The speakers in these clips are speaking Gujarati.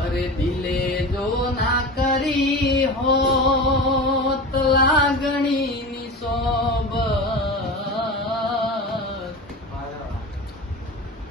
અરે દિલે જો ના કરી હોત લાગણીની સોબત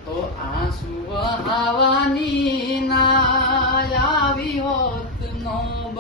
તો આંસુ વહાવાની ના આવી હોત નોબત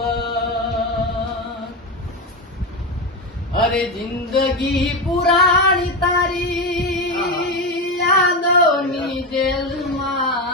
અરે જિંદગી પુરાણી તારી યાદોની જેલમાં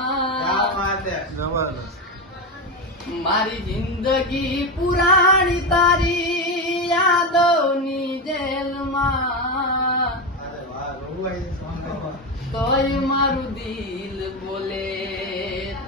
મારી જિંદગી પુરાણી તારી યાદોની જેલમાં તોય મારું દિલ બોલે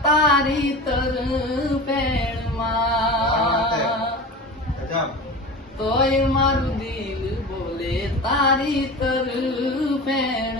તારી તરફેણમાં તોય મારું દિલ બોલે તારી તરફેણમાં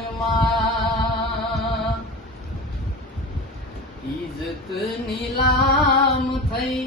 ઇજ્જત નીલામ થઈ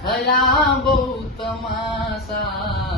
થયા બહુ તમાશા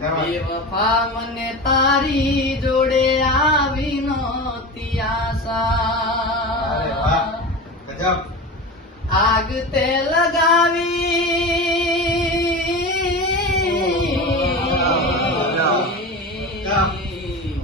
બેવફા મને તારી જોડે આવી નહોતી આશા આગ તે લગાવી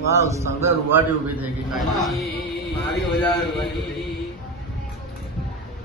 વાવ સંદર વાડી ઉભી થઈ ગઈ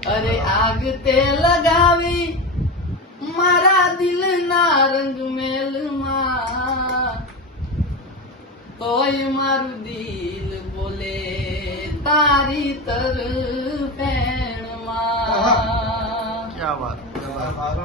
અરે આગ તે લગાવી મારા દિલના રંગમેલમાં તોય મારું દિલ બોલે તારી તરફેણમાં ક્યાં વાત